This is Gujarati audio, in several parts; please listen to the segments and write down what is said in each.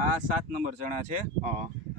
આ 7 નંબર ચણા છે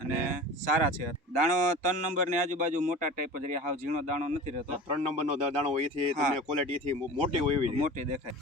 અને સારા છે. દાણો 3 નંબરની આજુબાજુ મોટા ટાઈપ જ રહે, હાવ ઝીણો દાણો નથી રહેતો. 3 નંબરનો દાણો હોય એથી તમને ક્વોલિટી એથી મોટી હોય એવી મોટી દેખાય.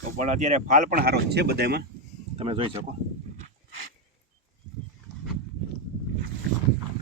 તો પણ અત્યારે ફાલ પણ સારો છે બધામાં, તમે જોઈ શકો.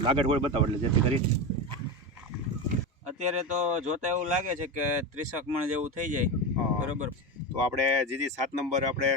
લાગડ કોઈ બતાવો એટલે જેથી કરી અત્યારે તો જોતા એવું લાગે છે કે 30 મણ જેવું થઈ જાય. બરોબર. તો આપણે જે 7 નંબર આપણે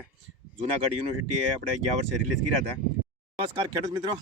જુનાગઢ યુનિવર્સિટીએ આપણે ગયા વર્ષે રિલીઝ કર્યા હતા. નમસ્કાર ખેડૂત મિત્રો,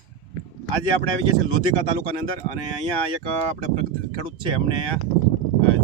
આજે આપણે આવી ગયા છે લોધિકા તાલુકાની અંદર અને અહીંયા એક આપણે ખેડૂત છે, અમને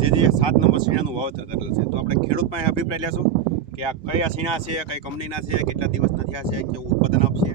જે 7 નંબર સીણાનું વાવેતર કરેલું છે. તો આપણે ખેડૂત પાસે અભિપ્રાય લેશું કે આ કયા સીણા છે, કઈ કંપનીના છે, કેટલા દિવસના થયા છે, કેવું ઉત્પાદન આપશે.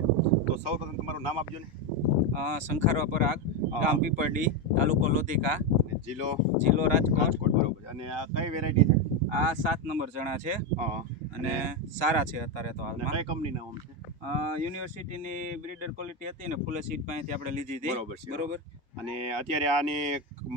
તો સૌપ્રથમ તમારું નામ આપજો ને. શંખારવા પરાગ, ગામ પીપરડી, તાલુકો લોધિકા, જિલ્લો રાજકોટ. બરોબર. અને આ કઈ વેરાયટી છે? આ 7 નંબર ચણા છે અને સારા છે અત્યારે તો હાલમાં. કઈ કંપનીના ઓમ છે? યુનિવર્સિટીની બ્રીડર ક્વોલિટી હતી ને, ફૂલે સીટ પાસેથી આપણે લીધી હતી. બરોબર. અને અત્યારે આની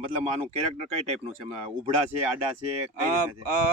મતલબ આનું કેરેક્ટર કઈ ટાઈપનું છે? ઉભડા છે, આડા છે,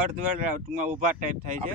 અર્ધવેળ ટૂંકમાં ઉભા ટાઈપ થાય છે.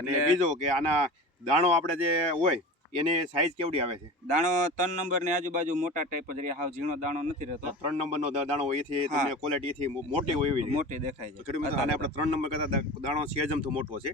અને બીજું કે આના દાણો આપણે જે હોય એની સાઈઝ કેવડી આવે છે? દાણો 3 નંબરની આજુબાજુ મોટા ટાઈપ જ રહે, હાવ ઝીણો દાણો નથી રહેતો. 3 નંબરનો દાણો હોય એથી તમને ક્વોલિટી એથી મોટી હોય એવી મોટી દેખાય છે. ખેડૂત મિત્રો, આને આપણે 3 નંબર કરતા દાણો સેજમથી મોટો છે.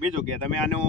બીજું કે તમે આનું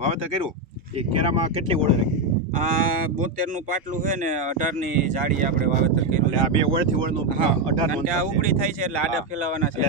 વાવેતર કર્યું એ કેરામાં કેટલી ઓળ રાખી? આ 72 નું પાટલું છે ને 18 ની જાડી આપણે વાવેતર કર્યું. એટલે આ બે ઓળથી ઓળનું 18 નું આ ઉગડી થાય છે એટલે આડા ફેલાવાના છે.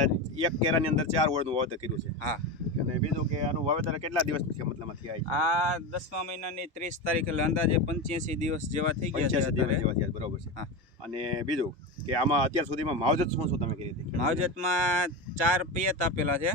એક કેરાની અંદર 4 ઓળનું વાવેતર કર્યું છે. હા. અને બીજું કે આનું વાવેતર કેટલા દિવસ પછી મતલબમાં થયા છે? આ 10મા મહિનાની 30 તારીખ એટલે અંદાજે 85 દિવસ જેવા થઈ ગયા છે અત્યારે. બરોબર છે. હા. અને બીજું કે આમાં અત્યાર સુધીમાં માવજત શું તમે કરી હતી? માવજતમાં 4 પિયત આપેલા છે.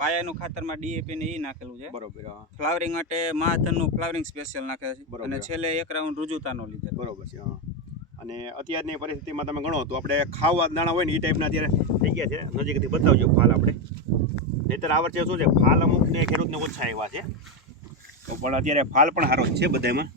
પાયાનું ખાતરમાં ડીએપી ને ઈ નાખેલું છે. બરોબર. ફ્લાવરિંગ માટે મહાધનનું ફ્લાવરિંગ સ્પેશિયલ નાખેલું છે અને છેલ્લે એક રાઉન્ડ રુજુતાનો લીધેલો. બરોબર છે. અને અત્યારની પરિસ્થિતિમાં તમે ગણો તો આપણે ખાવા દાણા હોય ને એ ટાઈપના અત્યારે થઈ ગયા છે. નજીકથી બતાવજો ફાલ આપણે, નહીતર આ વર્ષે શું છે ફાલ અમુકને ખેડૂતને ઓછા આવ્યા છે. તો પણ અત્યારે ફાલ પણ સારો જ છે બધામાં,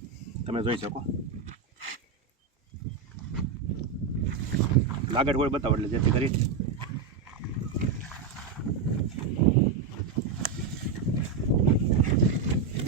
તમે જોઈ શકો. લાગડ કોઈ બતાવો એટલે જેથી કરી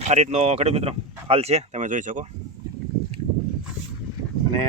આ રીતનો ખેડૂત મિત્રો ફાલ છે, તમે જોઈ શકો. અને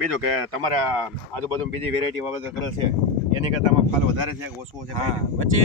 બીજું કે તમારા આજુબાજુ બીજી વેરાયટી વાવેતર કરે છે એની કરતાં આમાં ફાલ વધારે છે કે ઓછું છે? વચ્ચે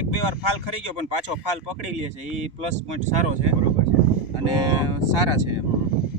1-2 વાર ફાલ ખરી ગયો પણ પાછો ફાલ પકડી લે છે, એ પ્લસ પોઈન્ટ સારો છે. બરોબર છે. અને સારા છે.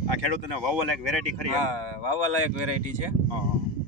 આ ખેડૂતોને વાવવા લાયક વેરાયટી ખરી? હા, વાવવા લાયક વેરાયટી છે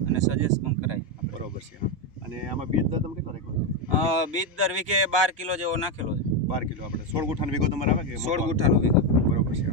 અને સજેસ્ટ પણ કરાય. બરોબર છે. અને આમાં બીજ દર તમે કેટલો રાખ્યો? બીજ દર વીઘે 12 કિલો જેવો નાખેલો છે. 12 કિલો. આપણે 16 ગુઠાનો વીઘો તમારે આવે કે? 16 ગુઠાનો વીઘો. બરોબર છે.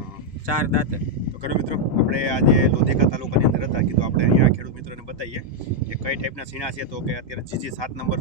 4 દાંતે. તો ખેડૂત મિત્રો, આપણે આજે લોધિકા તાલુકાની અંદર હતા, કીધું આપણે અહીંયા ખેડૂત મિત્રોને બતાવીએ કે કઈ ટાઈપના સીણા છે. તો કે અત્યારે જીજી 7 નંબર.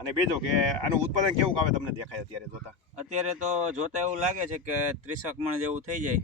અને બીજું કે આનું ઉત્પાદન કેવું આવે તમને દેખાય અત્યારે જોતા? અત્યારે તો જોતા એવું લાગે છે કે 30 મણ જેવું થઈ જાય.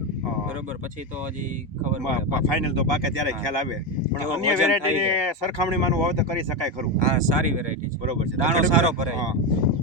બરોબર. પછી તો હજી ખબર ફાઇનલ તો પાકે ત્યારે ખ્યાલ આવે. પણ અન્ય વેરાયટીની સરખામણીમાં વાવેતર કરી શકાય ખરું? હા, સારી વેરાયટી છે. બરોબર છે. દાણો સારો ભરે.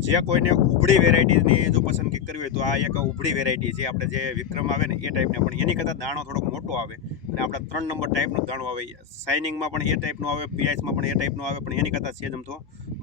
જે કોઈને ઉભડી વેરાયટીની જો પસંદગી કરવી હોય તો આ એક ઉભડી વેરાયટી છે. આપણે જે વિક્રમ આવે ને એ ટાઈપના, પણ એની કરતાં દાણો થોડોક મોટો આવે અને આપણા 3 નંબર ટાઈપનો દાણો આવે. શાઇનિંગમાં પણ એ ટાઈપનો આવે, પીઆઈસમાં પણ એ ટાઈપનો આવે, પણ એની કરતાં સેજમથો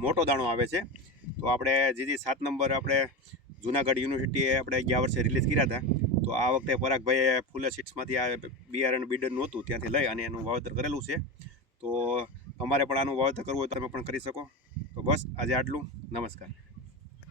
મોટો દાણો આવે છે. તો આપણે જે 7 નંબર આપણે જુનાગઢ યુનિવર્સિટીએ આપણે ગયા વર્ષે રિલીઝ કર્યા હતા. તો આ વખતે પરાગભાઈએ ફૂલે સીટ્સમાંથી આ બિયારણ બીડરનું હતું ત્યાંથી લઈ અને એનું વાવેતર કરેલું છે. તો તમારે પણ આનું વાવેતર કરવું હોય તો તમે પણ કરી શકો. તો બસ આજે આટલું. નમસ્કાર.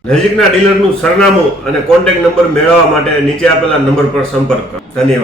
નજીકના ડીલરનું સરનામું અને કોન્ટેક્ટ નંબર મેળવવા માટે નીચે આપેલા નંબર પર સંપર્ક કરો. ધન્યવાદ.